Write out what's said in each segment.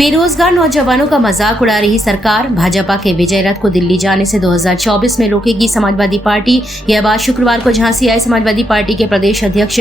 बेरोजगार नौजवानों का मजाक उड़ा रही सरकार भाजपा के विजय रथ को दिल्ली जाने से 2024 में रोकेगी समाजवादी पार्टी। यह बात शुक्रवार को झांसी आए समाजवादी पार्टी के प्रदेश अध्यक्ष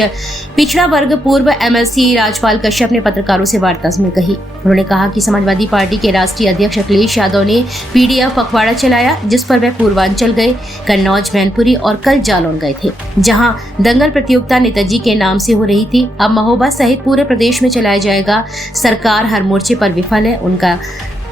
पिछड़ा वर्ग पूर्व एमएलसी राजपाल कश्यप ने पत्रकारों से वार्ता में कही। उन्होंने कहा कि समाजवादी पार्टी के राष्ट्रीय अध्यक्ष अखिलेश यादव ने पीडीएफ पखवाड़ा चलाया, जिस पर वह पूर्वांचल गए, कन्नौज, मैनपुरी और कल जालौन गए थे, जहां दंगल प्रतियोगिता नेताजी के नाम से हो रही थी। अब महोबा सहित पूरे प्रदेश में चलाया जाएगा। सरकार हर मोर्चे पर विफल है, उनका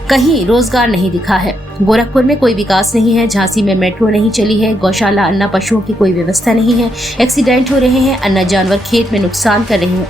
कहीं रोजगार नहीं दिखा है। गोरखपुर में कोई विकास नहीं है, झांसी में मेट्रो नहीं चली है, गौशाला अन्ना पशुओं की कोई व्यवस्था नहीं है, एक्सीडेंट हो रहे हैं, अन्ना जानवर खेत में नुकसान कर रहे हैं।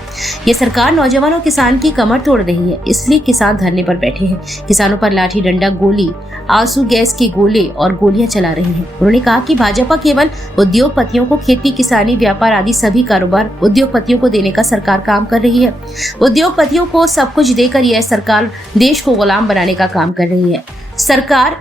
ये सरकार नौजवानों किसान की कमर तोड़ रही है, इसलिए किसान धरने पर बैठे हैं। किसानों पर लाठी डंडा, गोली, आंसू गैस के गोले और गोलियां चला रही है। उन्होंने कहा कि भाजपा केवल उद्योगपतियों को खेती, किसानी, व्यापार आदि सभी कारोबार उद्योगपतियों को देने का सरकार काम कर रही है। उद्योगपतियों को सब कुछ देकर यह सरकार देश को गुलाम बनाने का काम कर रही है। सरकार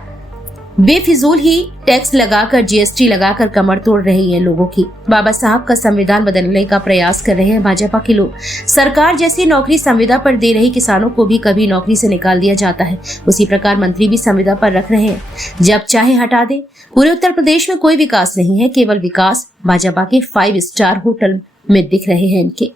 बेफिजूल ही टैक्स लगाकर, जीएसटी लगाकर कमर तोड़ रही है लोगों की। बाबा साहब का संविधान बदलने का प्रयास कर रहे हैं भाजपा के लोग। सरकार जैसी नौकरी संविदा पर दे रही किसानों को भी कभी नौकरी से निकाल दिया जाता है, उसी प्रकार मंत्री भी संविदा पर रख रहे हैं, जब चाहे हटा दे। पूरे उत्तर प्रदेश में कोई विकास नहीं है, केवल विकास भाजपा के 5 स्टार होटल में दिख रहे हैं इनके।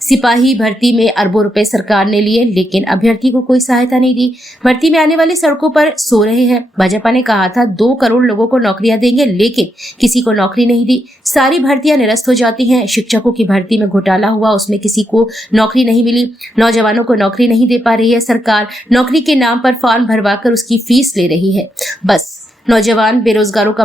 सिपाही भर्ती में अरबों रुपए सरकार ने लिए, लेकिन अभ्यर्थी को कोई सहायता नहीं दी। भर्ती में आने वाली सड़कों पर सो रहे हैं। भाजपा ने कहा था 2 करोड़ लोगों को नौकरियां देंगे, लेकिन किसी को नौकरी नहीं दी। सारी भर्तियां निरस्त हो जाती हैं। शिक्षकों की भर्ती में घोटाला हुआ, उसमें किसी को नौकरी नहीं मिली। नौजवानों को नौकरी नहीं दे पा रही है सरकार। नौकरी के नाम पर फॉर्म भरवाकर उसकी फीस ले रही है। बस नौजवान बेरोजगारों का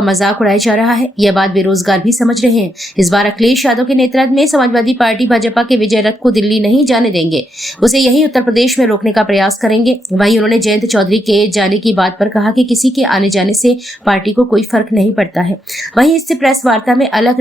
मजाक उड़ाया जा रहा है। यह बात बेरोजगार भी समझ रहे हैं। इस बार अखिलेश यादव के नेतृत्व में समाजवादी पार्टी भाजपा के विजय रथ को दिल्ली नहीं जाने देंगे, उसे यही उत्तर प्रदेश में रोकने का प्रयास करेंगे। वहीं उन्होंने जयंत चौधरी के जाने की बात पर कहा कि किसी के आने जाने से पार्टी को कोई फर्क नहीं पड़ता है। वहीं इससे प्रेस वार्ता में अलग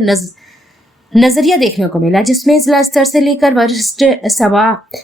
नजरिया देखने को मिला, जिसमें जिला स्तर से लेकर वरिष्ठ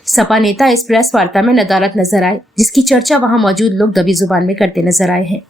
सपा नेता इस प्रेस वार्ता में नदारत नजर आए, जिसकी चर्चा वहां मौजूद लोग दबी जुबान में करते नजर आए हैं।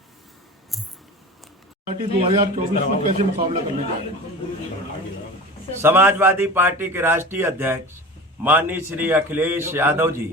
2024 में कैसे मुकाबला करने जा रहे हैं? समाजवादी पार्टी के राष्ट्रीय अध्यक्ष माननीय श्री अखिलेश यादव जी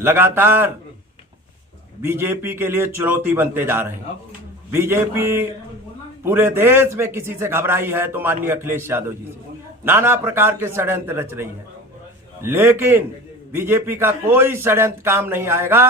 लगातार बीजेपी के लिए चुनौती बनते जा रहे हैं। बीजेपी पूरे देश में किसी से घबराई है तो माननीय अखिलेश यादव जी से नाना प्रकार के षड्यंत्र रच रही है, लेकिन बीजेपी का कोई षड्यंत्र काम नहीं आएगा।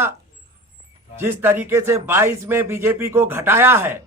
जिस तरीके से 22 में बीजेपी को घटाया है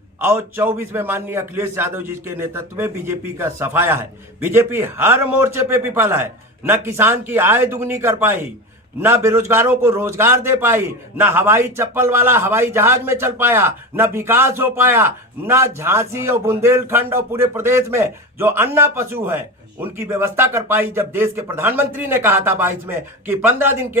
और 24 में माननीय अखिलेश यादव जी के नेतृत्व में बीजेपी का सफाया है। बीजेपी हर मोर्चे पे विफल है। न किसान की आय दुगनी कर पाई, न बेरोजगारों को रोजगार दे पाई, न हवाई चप्पल वाला हवाई जहाज में चल पाया, न विकास हो पाया, न झांसी और बुंदेलखंड और पूरे प्रदेश में जो अन्ना पशु हैं उनकी व्यवस्था कर पाई। जब देश के प्रधानमंत्री ने कहा था 22 में कि 15 दिन के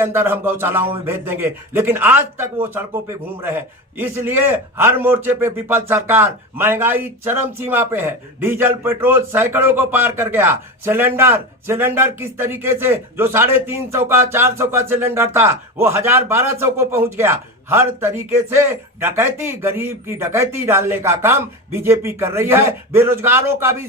अंदर हम गौशालाओं में भेज देंगे, लेकिन आज तक वो सड़कों पे घूम रहे हैं। इसलिए हर मोर्चे पे विफल सरकार। महंगाई चरम सीमा पे है। डीजल पेट्रोल सैकड़ों को पार कर गया। सिलेंडर किस तरीके से जो 350 का 400 का सिलेंडर था वो 1000-1200 को पहुंच गया। हर तरीके से डकैती, गरीब की डकैती डालने का काम बीजेपी कर रही है। बेरोजगारों का भी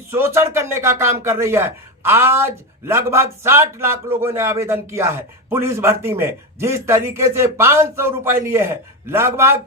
शोषण करने का काम कर रही है। आज लगभग 60 लाख लोगों ने आवेदन किया है पुलिस भर्ती में। जिस तरीके से 500 रुपए लिए हैं, लगभग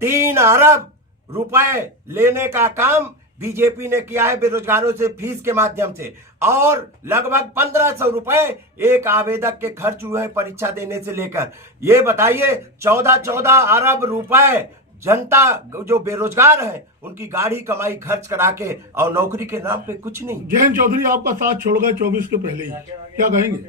3 अरब रुपए लेने का काम बीजेपी ने किया है बेरोजगारों से फीस के माध्यम से, और लगभग 1500 रुपए एक आवेदक के खर्च हुए हैं परीक्षा देने से लेकर। ये बताइए 14 अरब रुपए जनता जो बेरोजगार है उनकी गाड़ी कमाई खर्च करा के, और नौकरी के नाम पे कुछ नहीं। जयंत चौधरी आपका साथ छोड़ गए 24 के पहले ही, क्या कहेंगे?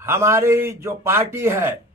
हमारी जो पार्टी है,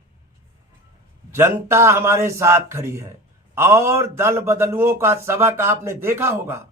जनता हमारे साथ खड़ी है, और दल बदलुओं का सबक आपने देखा होगा।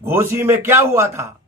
घोसी में क्या हुआ था?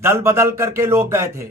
दल बदल करके लोग गए थे,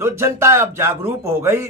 तो जनता अब जागरूक हो गई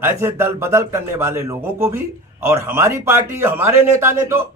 ऐसे दल बदल करने वाले लोगों को भी। और हमारी पार्टी, हमारे नेता ने तो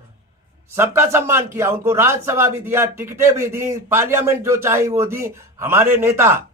सबका सम्मान किया, उनको राज्यसभा भी दिया, टिकटें भी दी, पार्लियामेंट जो चाहे वो दी। हमारे नेता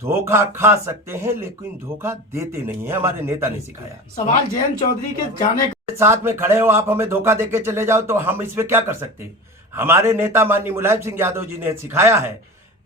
धोखा खा सकते हैं लेकिन धोखा देते नहीं है, हमारे नेता ने सिखाया। सवाल जयंत चौधरी के जाने के साथ में खड़े हो, आप हमें धोखा देके चले जाओ तो हम इस पे क्या कर सकते हैं? हमारे नेता माननीय मुलायम सिंह यादव जी ने सिखाया है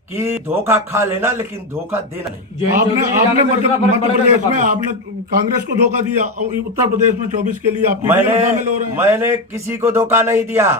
कि धोखा खा लेना लेकिन धोखा देना नहीं। आपने मध्य प्रदेश में आपने कांग्रेस को धोखा दिया, उत्तर प्रदेश में 24 के लिए आप शामिल हो रहे हैं। मैंने किसी को धोखा नहीं दिया।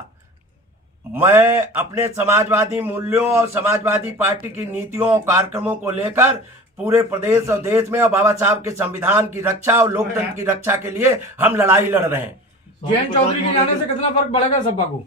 मैं अपने समाजवादी मूल्यों और समाजवादी पार्टी की नीतियों और कार्यक्रमों को लेकर पूरे प्रदेश और देश में और बाबा साहब के संविधान की रक्षा और लोकतंत्र की रक्षा के लिए हम लड़ाई लड़ रहे हैं। जयंत चौधरी के जाने से कितना फर्क पड़ेगा सपा को?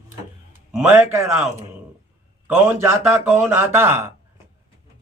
मैं कह रहा हूं, कौन जाता कौन आता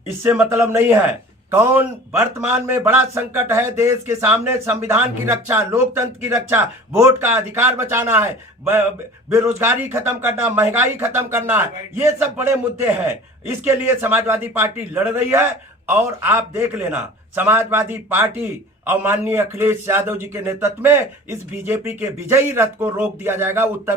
इससे मतलब नहीं है। कौन वर्तमान में बड़ा संकट है देश के सामने, संविधान की रक्षा, लोकतंत्र की रक्षा, वोट का अधिकार बचाना है, बेरोजगारी खत्म करना, महंगाई खत्म करना है, ये सब बड़े मुद्दे हैं। इसके लिए समाजवादी पार्टी लड़ रही है और आप देख लेना, समाजवादी पार्टी और माननीय अखिलेश यादव जी के नेतृत्व में इस बीजेपी के विजयी रथ को रोक दिया जाएगा उत्तर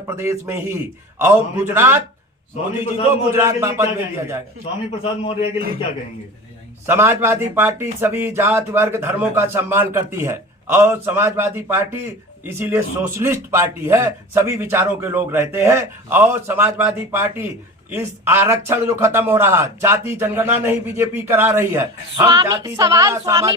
प्रदेश में ही, और गुजरात मोदी जी को गुजरात वापस भेज दिया जाएगा। स्वामी प्रसाद मौर्य के लिए क्या कहेंगे? समाजवादी पार्टी सभी जाति वर्ग धर्मों का सम्मान करती है और समाजवादी पार्टी इसीलिए सोशलिस्ट पार्टी है, सभी विचारों के लोग रहते हैं। और समाजवादी पार्टी इस आरक्षण जो खत्म हो रहा, जाति जनगणना नहीं बीजेपी करा रही है। सवाल स्वामी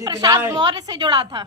प्रसाद मौर्य से जुड़ा था।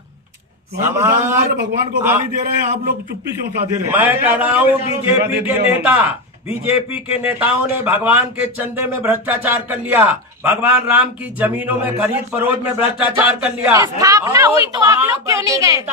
भगवान को गाली दे रहे हैं, आप लोग चुप्पी क्यों साधे रहे हैं? मैं कह रहा हूँ बीजेपी के नेताओं ने भगवान के चंदे में भ्रष्टाचार कर लिया, भगवान राम की जमीनों में खरीद फरोख्त में भ्रष्टाचार कर लिया। स्थापना हुई तो आप लोग क्यों नहीं गए?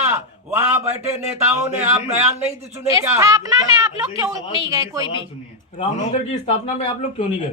वहाँ बैठे नेताओं ने आप बयान नहीं सुने क्या? स्थापना में आप लोग क्यों नहीं गए? कोई भी राम मंदिर की स्थापना में आप लोग क्यों नहीं गए?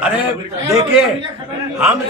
अरे देखिए, हम